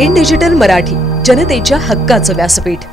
In digital Marathi, जनतेच्या हक्काचं व्यासपीठ।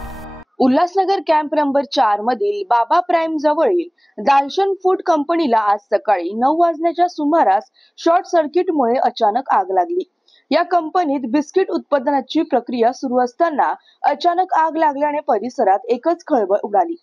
उल्हासनगर कॅम्प नंबर 4 मधील बाबा प्राइम जवळील दालशन फूड कंपनीला आज सकाळी 9 वाजण्याच्या सुमारास शॉर्ट सर्किटमुळे अचानक आग लागली। या कंपनीत बिस्किट उत्पादनाची प्रक्रिया सुरू असताना अचानक आग लागल्याने परिसरात एकच खळबळ उडाली।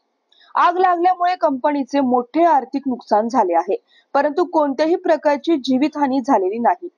आग लागल्यामुळे कंपनीचे मोठे आर्थिक नुकसान झाले आहे, परंतु कोणत्याही प्रकारची जीवितहानी झालेली नाही।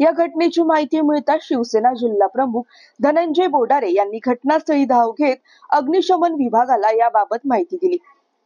या घटनेची माहिती मिळताच शिवसेना जिल्हा प्रमुख धनंजय बोडारे यांनी घटनास्थळी धाव घेत अग्निशमन विभागाला याबाबत माहिती दिली।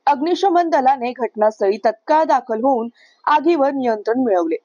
अग्निशमन दलाने घटनास्थळी तत्काळ दाखल होऊन आगीवर नियंत्रण मिळवले।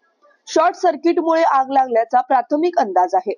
शॉर्ट सर्किटमुळे आग लागल्याचा प्राथमिक अंदाज आहे।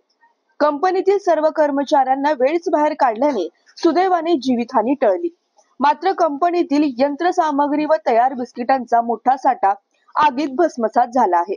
कंपनीतील सर्व कर्मचाऱ्यांना वेळीच बाहेर काढल्याने सुदैवाने जीवितहानी टळली। मात्र कंपनीतील यंत्रसामग्री व तयार बिस्किटांचा मोठा साठा आगीत भस्मसात झाला आहे।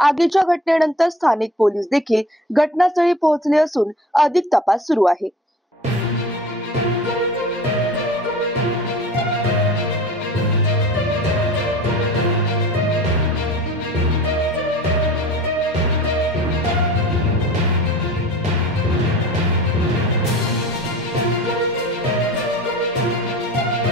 आगीच्या घटनेनंतर स्थानिक पोलीस देखील घटनास्थळी पोहोचले असून अधिक तपास सुरू आहे।